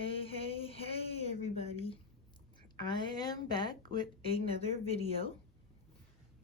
Hey everybody. I am back with another video.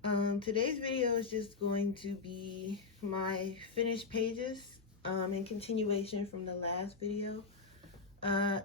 Today's video is just going to be my finished pages in continuation from the last video.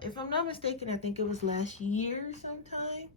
If I'm not mistaken, I think it was last year sometime.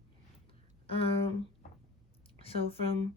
So from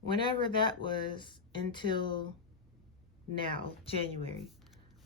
whenever that was until now, January.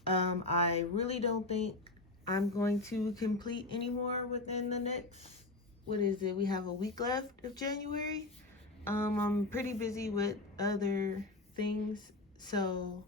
I really don't think I'm going to complete anymore within the next, what is it? We have a week left of January. I'm pretty busy with other things, so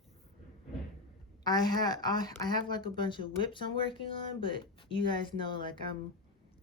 I have like a bunch of whips I'm working on, but you guys know like I'm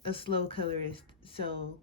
a slow colorist, so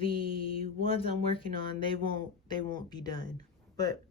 the ones I'm working on they won't be done. But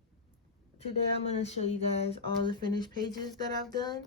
today I'm gonna show you guys all the finished pages that I've done.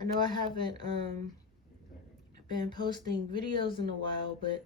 I know I haven't been posting videos in a while, but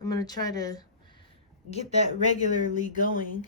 I'm gonna try to get that regularly going.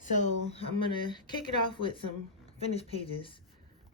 So I'm gonna kick it off with some finished pages.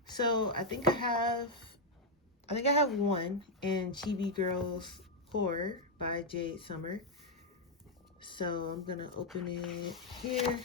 So I think I have one in Chibi Girls Horror by Jade Summer. So I'm gonna open it here,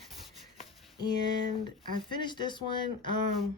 and I finished this one.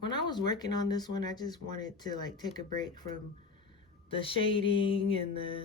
When I was working on this one, I just wanted to like take a break from the shading and the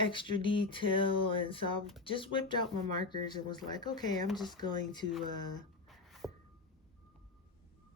extra detail, and so I just whipped out my markers and was like, okay, I'm just going to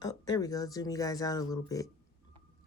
oh, there we go, zoom you guys out a little bit.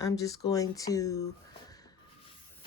I'm just going to,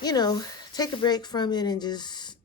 you know, take a break from it and just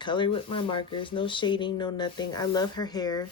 color with my markers. No shading, no nothing. I love her hair.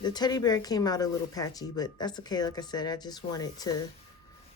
The teddy bear came out a little patchy, but that's okay. Like I said, I just wanted to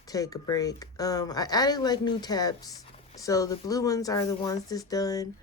take a break. I added like new tabs. So the blue ones are the ones that's done.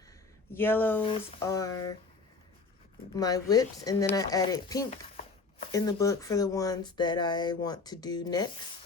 Yellows are my whips, and then I added pink in the book for the ones that I want to do next,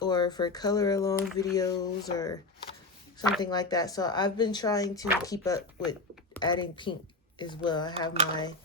or for color along videos or something like that. So I've been trying to keep up with adding pink as well. I have my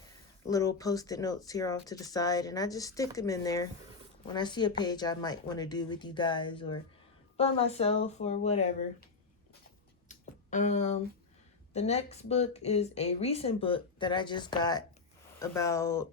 little post-it notes here off to the side, and I just stick them in there when I see a page I might want to do with you guys or by myself or whatever. The next book is a recent book that I just got about,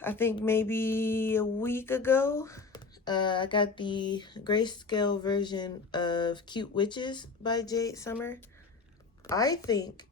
I think maybe a week ago. I got the grayscale version of Cute Witches by Jade Summer. I think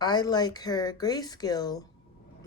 I like her grayscale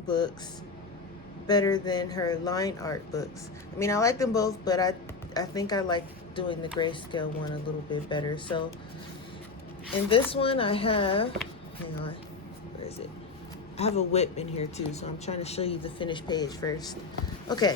books better than her line art books. I mean, I like them both, but I think I like doing the grayscale one a little bit better. So in this one I have, hang on, where is it? I have a whip in here too, so I'm trying to show you the finished page first. Okay,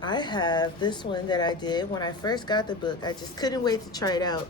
I have this one that I did when I first got the book. I just couldn't wait to try it out.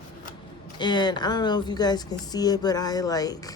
And I don't know if you guys can see it, but I like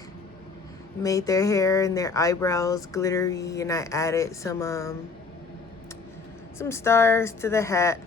made their hair and their eyebrows glittery, and I added some stars to the hat.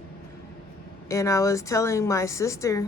And I was telling my sister,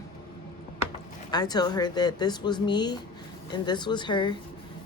I told her that this was me and this was her,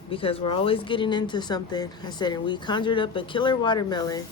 because we're always getting into something. I said, and we conjured up a killer watermelon,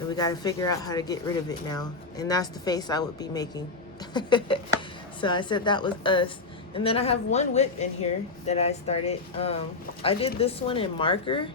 and we got to figure out how to get rid of it now. And that's the face I would be making. So I said that was us. And then I have one whip in here that I started. I did this one in marker,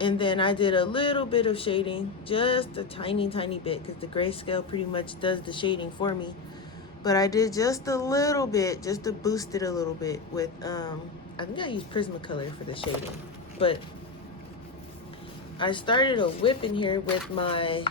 and then I did a little bit of shading, just a tiny bit, because the grayscale pretty much does the shading for me. But I did just a little bit, just to boost it a little bit with, I think I used Prismacolor for the shading. But I started a whip in here with my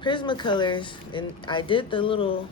Prismacolors, and I did the little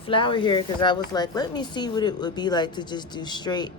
flower here because I was like, let me see what it would be like to just do straight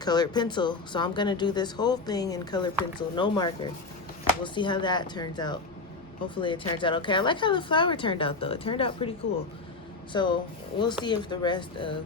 colored pencil. So I'm gonna do this whole thing in colored pencil, no marker. We'll see how that turns out. Hopefully it turns out okay. I like how the flower turned out though. It turned out pretty cool. So we'll see if the rest of,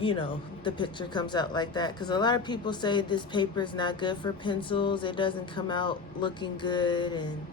you know, the picture comes out like that, because a lot of people say this paper is not good for pencils. It doesn't come out looking good, and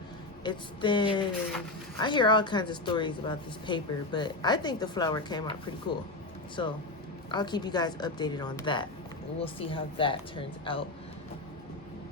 it's thin, and I hear all kinds of stories about this paper, but I think the flower came out pretty cool. So I'll keep you guys updated on that. We'll see how that turns out.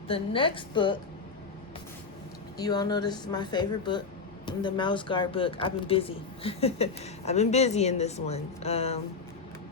The next book You all know this is my favorite book, the Mouse Guard book. I've been busy. I've been busy in this one.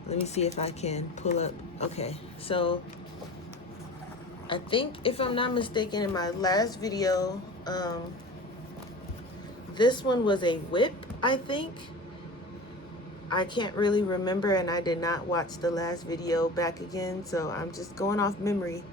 Let me see if I can pull up. Okay, so I think, if I'm not mistaken, in my last video, this one was a whip, I think. I can't really remember, and I did not watch the last video back again, so I'm just going off memory.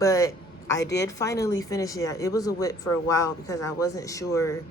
But I did finally finish it. It was a whip for a while because I wasn't sure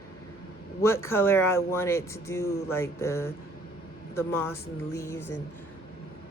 what color I wanted to do, like the moss and the leaves, and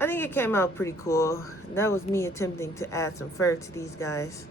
I think it came out pretty cool. That was me attempting to add some fur to these guys.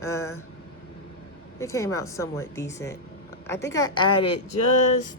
It came out somewhat decent. I think I added just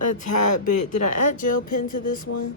a tad bit. Did I add gel pen to this one?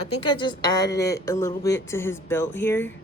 I think I just added it a little bit to his belt here,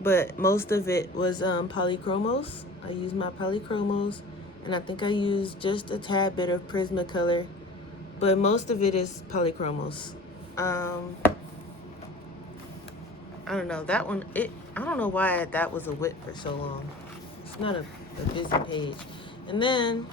but most of it was polychromos. I used my polychromos, and I think I used just a tad bit of Prismacolor, but most of it is polychromos. I don't know, that one, I don't know why that was a whip for so long. It's not a busy page. And then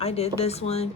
I did this one,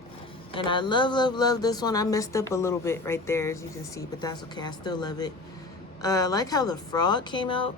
and I love this one. I messed up a little bit right there, as you can see, but that's okay. I still love it. I like how the frog came out,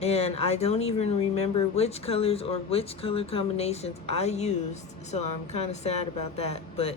and I don't even remember which colors or which color combinations I used, so I'm kind of sad about that. But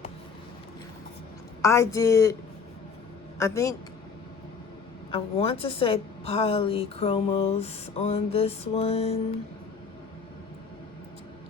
I think I want to say polychromos on this one.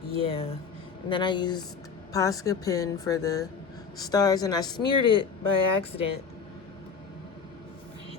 Yeah. And then I used Posca pen for the stars, and I smeared it by accident.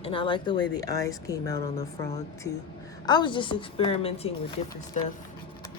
And I like the way the eyes came out on the frog too. I was just experimenting with different stuff,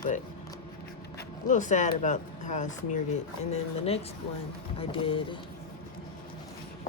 but a little sad about how I smeared it. And then the next one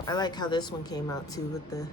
I like how this one came out too with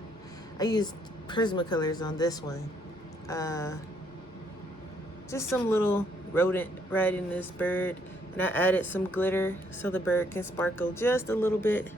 I used Prismacolors on this one. Just some little rodent riding this bird, and I added some glitter so the bird can sparkle just a little bit,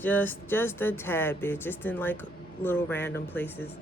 just a tad bit, just in like little random places.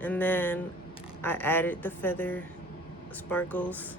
And then I added the feather sparkles.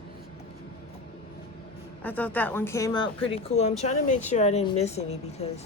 I thought that one came out pretty cool. I'm trying to make sure I didn't miss any because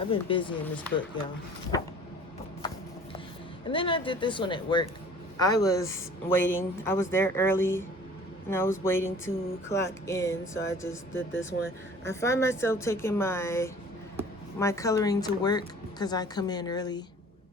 I've been busy in this book, y'all. And then I did this one at work. I was waiting. I was there early, and I was waiting to clock in, so I just did this one. I find myself taking my coloring to work because I come in early.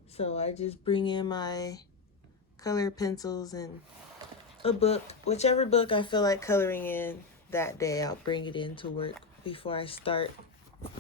So I just bring in my color pencils and a book. Whichever book I feel like coloring in that day, I'll bring it in to work before I start.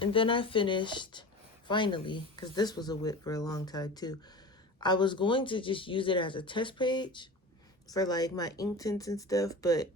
And then I finished, finally, because this was a whip for a long time too. I was going to just use it as a test page for like my ink tints and stuff, but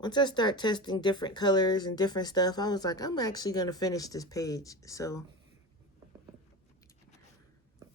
once I start testing different colors and different stuff, I was like, I'm actually going to finish this page. So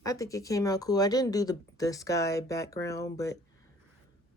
I think it came out cool. I didn't do the sky background, but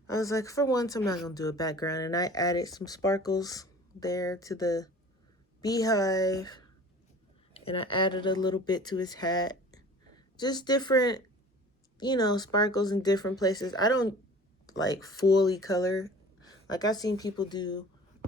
I was like, for once, I'm not going to do a background. And I added some sparkles there to the beehive, and I added a little bit to his hat. Just different, sparkles in different places. I don't like fully color. Like, I've seen people do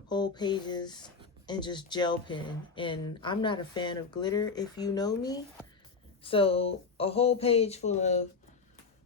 whole pages and just gel pen, and I'm not a fan of glitter, if you know me. So a whole page full of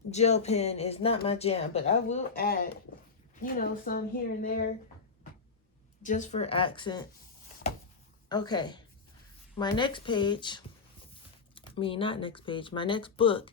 gel pen is not my jam, but I will add, some here and there just for accent. Okay, my next page, my next book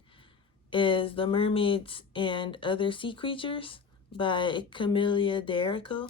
is The Mermaids and Other Sea Creatures by Camellia D'Erico.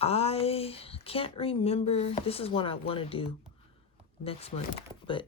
I can't remember. This is one I want to do next month, but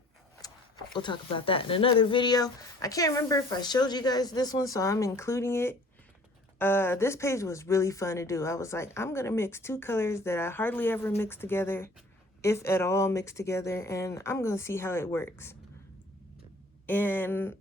we'll talk about that in another video. I can't remember if I showed you guys this one, so I'm including it. This page was really fun to do. I was like, I'm going to mix two colors that I hardly ever mix together, if at all mix together, and I'm going to see how it works. And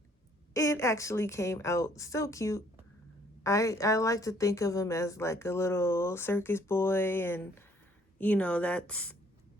it actually came out so cute. I like to think of him as like a little circus boy, and that's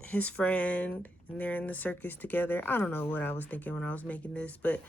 his friend, and they're in the circus together. I don't know what I was thinking when I was making this, but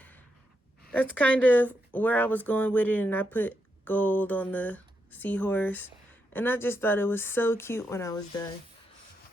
that's kind of where I was going with it, and I put gold on the seahorse, and I just thought it was so cute when I was done.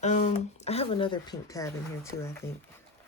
I have another pink tab in here too, I think,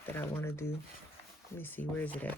that I want to do. Let me see, where is it at?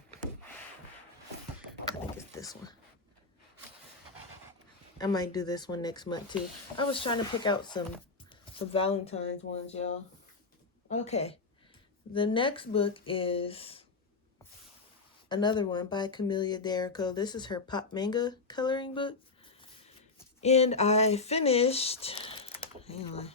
I think it's this one. I might do this one next month too. I was trying to pick out some Valentine's ones, y'all. Okay, the next book is another one by Camellia D'Erico. This is her pop manga coloring book. And I finished, hang on,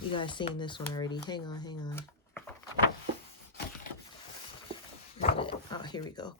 you guys seen this one already. Hang on. Oh, here we go.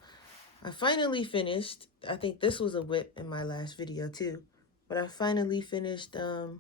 I finally finished, I think this was a whip in my last video too, but I finally finished The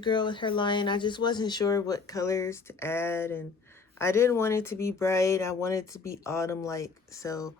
Girl with Her Lion. I just wasn't sure what colors to add, and I didn't want it to be bright. I wanted it to be autumn-like, so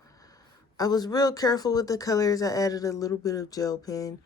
I was real careful with the colors. I added a little bit of gel pen,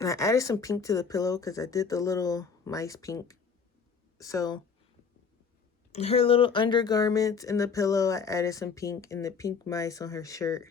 and I added some pink to the pillow because I did the little mice pink. So her little undergarments in the pillow, I added some pink, and the pink mice on her shirt.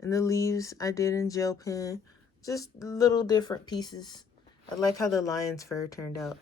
And the leaves I did in gel pen. Just little different pieces. I like how the lion's fur turned out.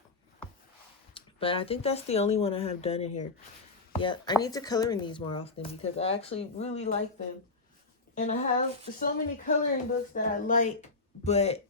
But I think that's the only one I have done in here. Yeah, I need to color in these more often because I actually really like them. And I have so many coloring books that I like, but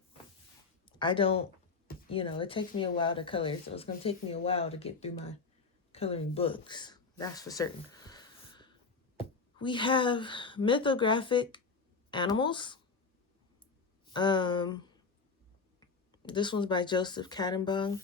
I don't, you know, it takes me a while to color. So it's going to take me a while to get through my coloring books. That's for certain. We have Mythographic Animals. This one's by Joseph Kattenbach.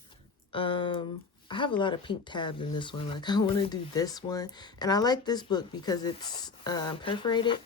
I have a lot of pink tabs in this one. Like, I want to do this one. And I like this book because it's perforated.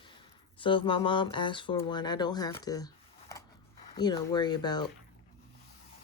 So if my mom asks for one, I don't have to, you know, worry about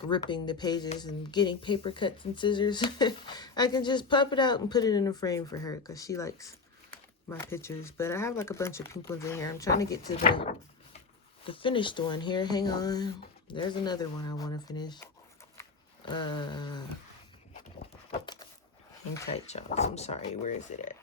ripping the pages and getting paper cuts and scissors. I can just pop it out and put it in a frame for her because she likes my pictures. But I have like a bunch of pink ones in here. I'm trying to get to the finished one here. Hang on. There's another one I want to finish. Hang tight, y'all. I'm sorry. Where is it at?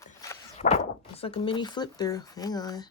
It's like a mini flip through. Hang on.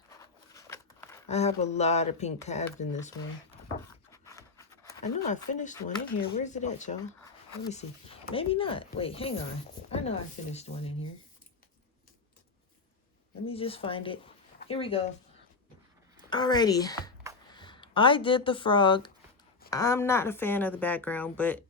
I have a lot of pink tabs in this one. I know I finished one in here. Where's it at, y'all? Let me see. Maybe not. Wait, hang on. I know I finished one in here. Let me just find it. Here we go. Alrighty. I did the frog. I'm not a fan of the background, but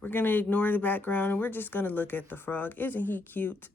we're going to ignore the background and we're just going to look at the frog. Isn't he cute?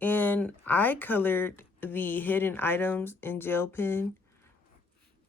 And I colored the hidden items in gel pen.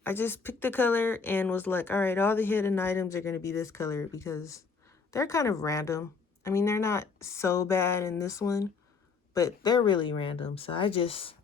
I just picked the color and was like, all right, all the hidden items are going to be this color because they're kind of random. I mean, they're not so bad in this one, but they're really random. So I just,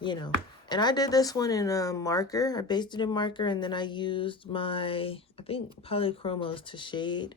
you know, and I did this one in marker. I based it in marker, and then I used my, I think, polychromos to shade.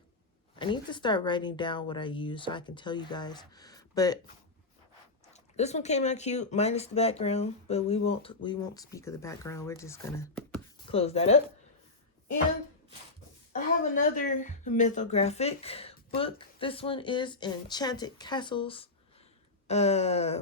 I need to start writing down what I use so I can tell you guys. But this one came out cute, minus the background, but we won't speak of the background. We're just gonna close that up. And I have another mythographic book. This one is Enchanted Castles. I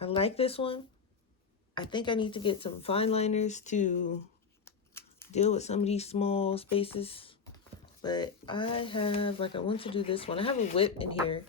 like this one. I think I need to get some fine liners to deal with some of these small spaces. But I have, like, I want to do this one. I have a whip in here.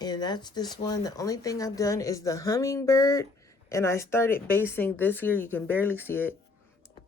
And that's this one. The only thing I've done is the hummingbird. And I started basing this here. You can barely see it.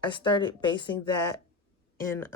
I started basing that in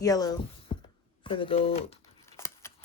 yellow for the gold.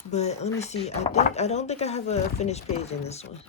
But let me see. I don't think I have a finished page in this one.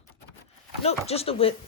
Nope, just a whip.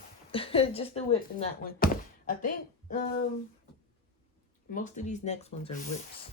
Just a whip in that one. I think most of these next ones are whips.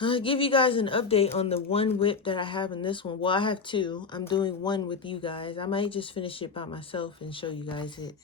I'll give you guys an update on the one whip that I have in this one. Well, I have two. I'm doing one with you guys. I might just finish it by myself and show you guys it.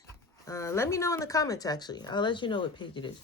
Let me know in the comments, actually. I'll let you know what page it is.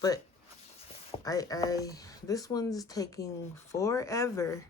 But this one's taking forever.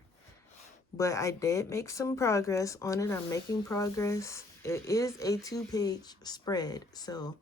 But I did make some progress on it. I'm making progress. It is a 2-page spread. So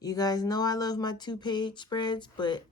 you guys know I love my 2-page spreads, but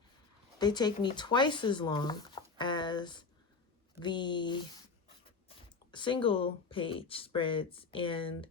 they take me twice as long as the single page spreads, and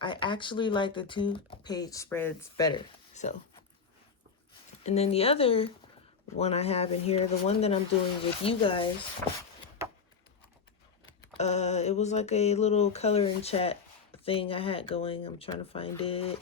I actually like the 2-page spreads better. So, and then the other one I have in here, the one that I'm doing with you guys, it was like a little color and chat thing I had going. I'm trying to find it.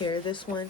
Here, this one.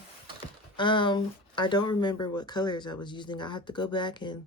I don't remember what colors I was using. I have to go back and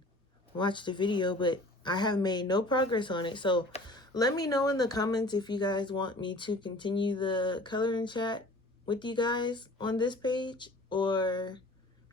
watch the video, but I have made no progress on it. So let me know in the comments if you guys want me to continue the color and chat with you guys on this page, or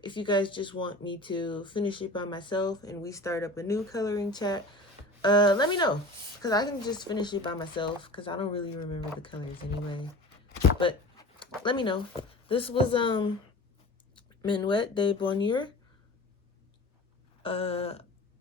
if you guys just want me to finish it by myself and we start up a new coloring chat. Let me know, because I can just finish it by myself, because I don't really remember the colors anyway. But let me know. This was Minuet de Bonheur.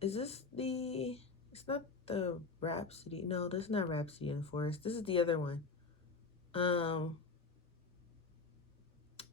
Is this the... It's not the Rhapsody. No, that's not Rhapsody in the Forest. This is the other one.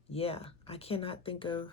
Yeah, I cannot think of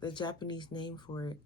the Japanese name for it.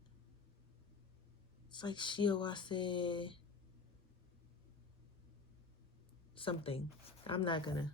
It's like Shiawase something. I'm not gonna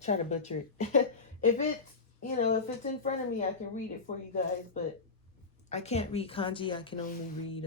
try to butcher it. If it's, if it's in front of me, I can read it for you guys, but I can't read kanji. I can only read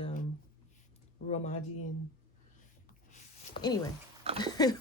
romaji. And anyway,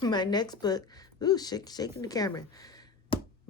my next book, shaking the camera,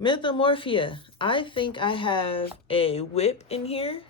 Mythomorphia. I think I have a whip in here.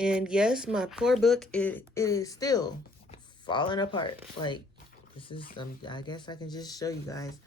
And yes, my poor book, it is still falling apart. Like, this is, I guess I can just show you guys.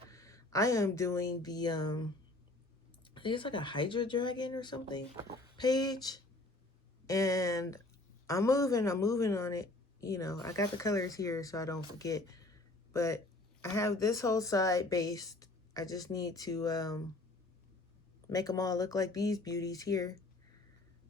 I am doing the, I think it's like a Hydra Dragon or something page. And I'm moving on it. I got the colors here so I don't forget. But I have this whole side based. I just need to make them all look like these beauties here.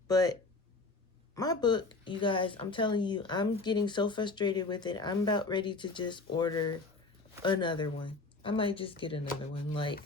But my book, you guys, I'm telling you, I'm getting so frustrated with it. I'm about ready to just order another one. I might just get another one. Like,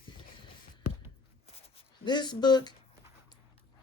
this book,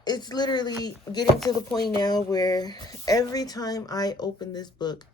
it's literally getting to the point now where every time I open this book,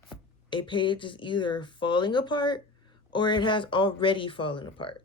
a page is either falling apart or it has already fallen apart.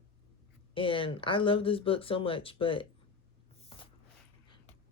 And I love this book so much,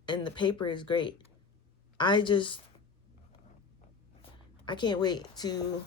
and the paper is great. I can't wait to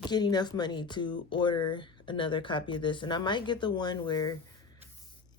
get enough money to order another copy of this. And I might get the one where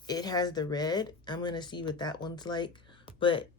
it has the red. I'm going to see what that one's like. But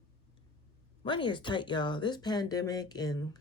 money is tight, y'all. This pandemic and,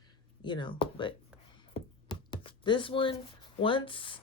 but this one, once,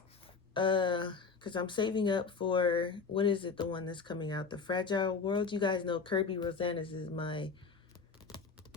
because I'm saving up for, what is it, the one that's coming out? The Fragile World. You guys know Kirby Rosanis is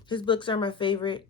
his books are my favorite.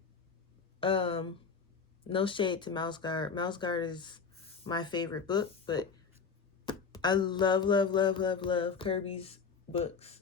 No shade to Mouse Guard. Mouse Guard is my favorite book, but I love Kirby's books.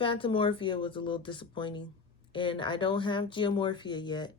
Phantomorphia was a little disappointing, and I don't have Geomorphia yet,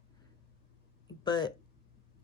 but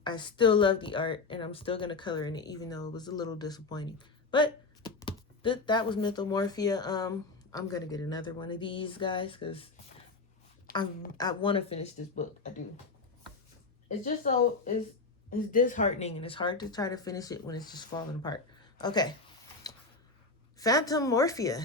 I still love the art, and I'm still going to color in it, even though it was a little disappointing. But that was Mythomorphia. I'm going to get another one of these, guys, because I want to finish this book. I do. It's just it's disheartening, and it's hard to try to finish it when it's just falling apart. Okay. Phantomorphia.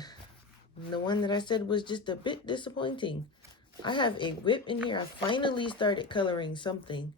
The one that I said was just a bit disappointing. I have a whip in here. I finally started coloring something,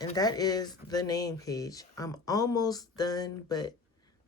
and that is the name page. I'm almost done, but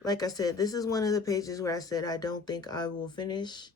like I said, this is one of the pages where I said I don't think I will finish,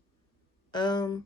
before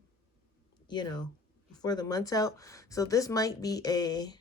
the month's out. So this might be a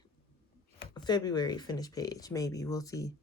February finished page, maybe. We'll see.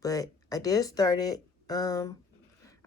But I did start it.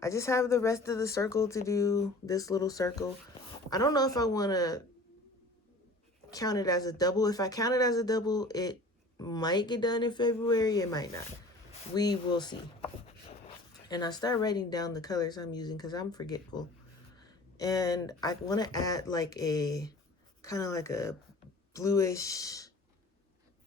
I just have the rest of the circle to do, this little circle. I don't know if I want to count it as a double. If I count it as a double, it might get done in February. It might not. We will see. And I start writing down the colors I'm using because I'm forgetful. And I want to add like a kind of like a bluish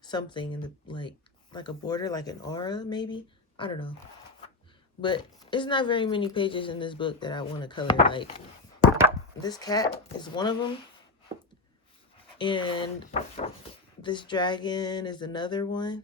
something in the like a border, like an aura maybe. I don't know. But there's not very many pages in this book that I want to color. Like, this cat is one of them. And this dragon is another one.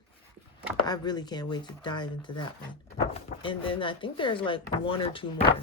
I really can't wait to dive into that one. And then I think there's like one or two more.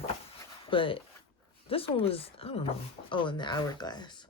But this one was, I don't know. Oh, and the hourglass.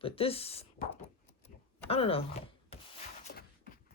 But this, I don't know.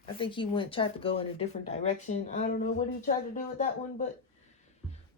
I think he tried to go in a different direction. I don't know what he tried to do with that one, but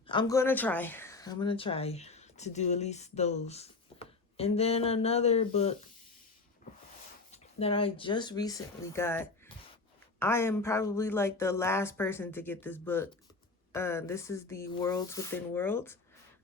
I'm gonna try. I'm gonna try to do at least those. And then another book that I just recently got. I am probably like the last person to get this book. This is the Worlds Within Worlds.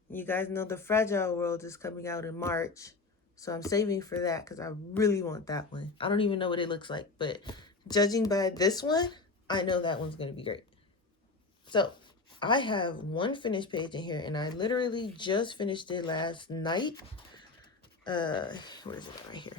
You guys know the Fragile World is coming out in March. So I'm saving for that because I really want that one. I don't even know what it looks like, but judging by this one, I know that one's going to be great. So I have one finished page in here, and I literally just finished it last night. Where is it right here?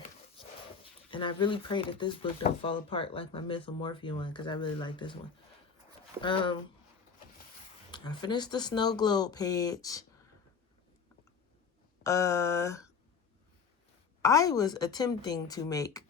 And I really pray that this book don't fall apart like my Mythomorphia one, because I really like this one. I finished the Snow Globe page. I was attempting to make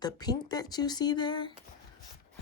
the pink that you see there.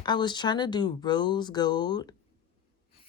I was trying to do rose gold.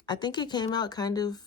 I think it came out kind of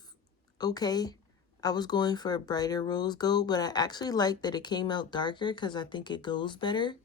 okay. I was going for a brighter rose gold, but I actually like that it came out darker because I think it goes better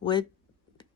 with,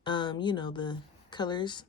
you know, the colors.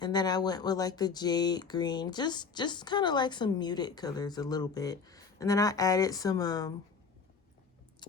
And then I went with like the jade green, just kind of like some muted colors a little bit. And then I added some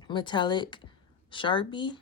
metallic Sharpie.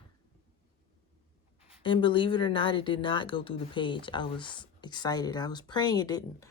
And believe it or not, it did not go through the page. I was excited. I was praying it didn't.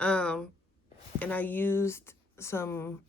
And I used some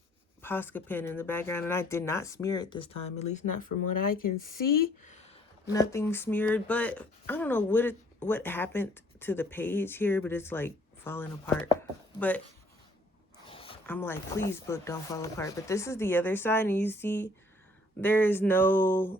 Posca pen in the background, and I did not smear it this time, at least not from what I can see. Nothing smeared, but I don't know what happened to the page here, but it's like falling apart. But I'm like, please, book, don't fall apart. But this is the other side, and you see there is no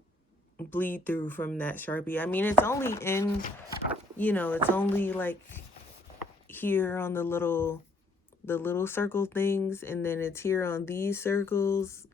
bleed through from that Sharpie. I mean, it's only in, you know, it's only like here on the little circle things, and then it's here on these circles.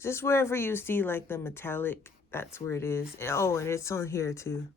Just wherever you see like the metallic, that's where it is. Oh, and it's on here too.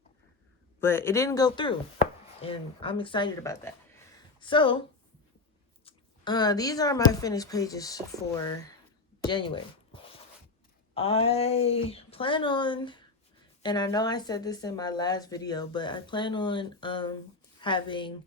But it didn't go through, and I'm excited about that. So, these are my finished pages for January. I plan on, and I know I said this in my last video, but I plan on having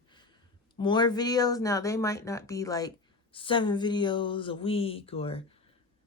more videos. Now, they might not be like 7 videos a week or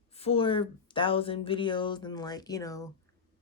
4,000 videos, and like, you know,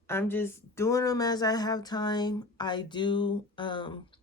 I'm just doing them as I have time. I do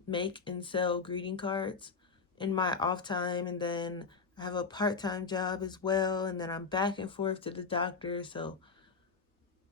make and sell greeting cards in my off time, and then I have a part-time job as well, and then I'm back and forth to the doctor, so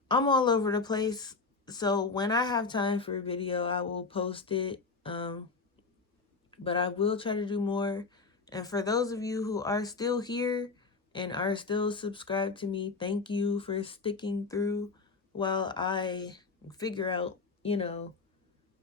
I'm all over the place. So when I have time for a video, I will post it, but I will try to do more. And for those of you who are still here and are still subscribed to me, thank you for sticking through while I figure out, you know,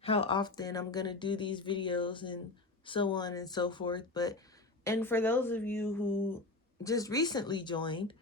how often I'm gonna do these videos and so on and so forth. And for those of you who just recently joined,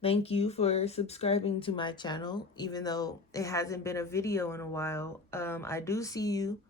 thank you for subscribing to my channel, even though it hasn't been a video in a while. I do see you.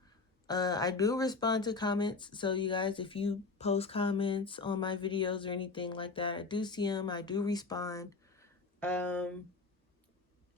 I do respond to comments, so you guys, if you post comments on my videos or anything like that, I do see them. I do respond.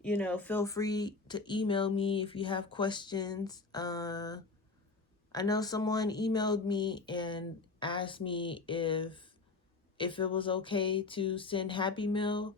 You know, feel free to email me if you have questions. I know someone emailed me and asked me if it was okay to send Happy Meal.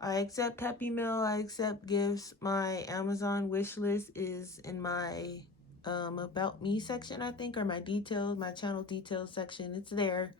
I accept Happy Meal. I accept gifts. My Amazon wish list is in my about me section, I think, or my details, my channel details section. It's there.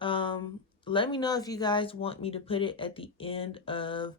Let me know if you guys want me to put it at the end of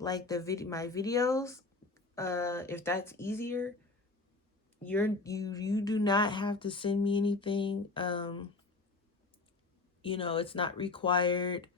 like my videos. If that's easier. You do not have to send me anything. You know, it's not required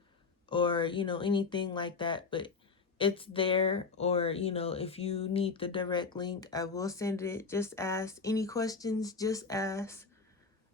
or, you know, anything like that, but it's there. Or, you know, if you need the direct link, I will send it. Just ask any questions, just ask.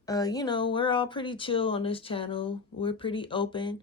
You know, we're all pretty chill on this channel. We're pretty open.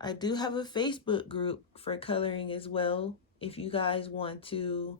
I do have a Facebook group for coloring as well. If you guys want to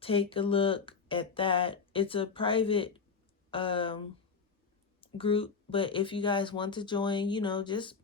take a look at that. It's a private group, but if you guys want to join, just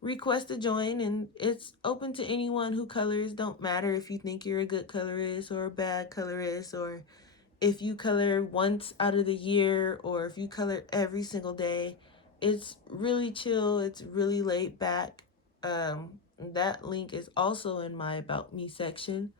request to join, and it's open to anyone who colors. Don't matter if you think you're a good colorist or a bad colorist, or if you color once out of the year, or if you color every single day. It's really chill, it's really laid back. That link is also in my About Me section,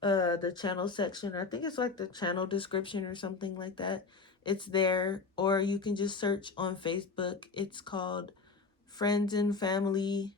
the channel section. I think it's like the channel description or something like that. It's there, or you can just search on Facebook. It's called Friends and Family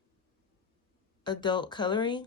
Adult Coloring.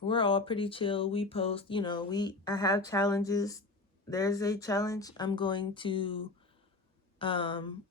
We're all pretty chill. We post, I have challenges. There's a challenge I'm going to um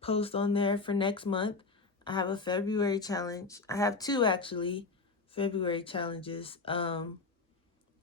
post on there for next month. I have a February challenge. I have two, actually, February challenges.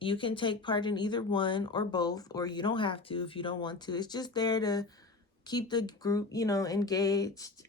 You can take part in either one or both, or you don't have to if you don't want to. It's just there to keep the group, engaged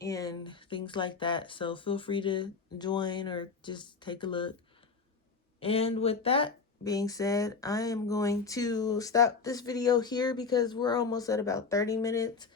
and things like that. So feel free to join or just take a look. And with that being said, I am going to stop this video here because we're almost at about 30 minutes.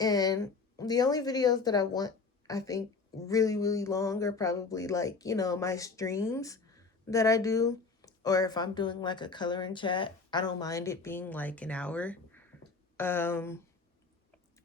And the only videos that I want, I think, really, really long are probably like, my streams that I do. Or if I'm doing like a coloring chat, I don't mind it being like an hour.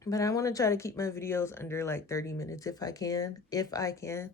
But I want to try to keep my videos under like 30 minutes if I can. If I can.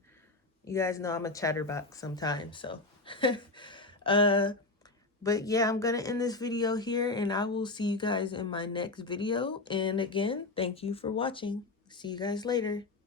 You guys know I'm a chatterbox sometimes, so. uh, but yeah, I'm going to end this video here, and I will see you guys in my next video. And again, thank you for watching. See you guys later.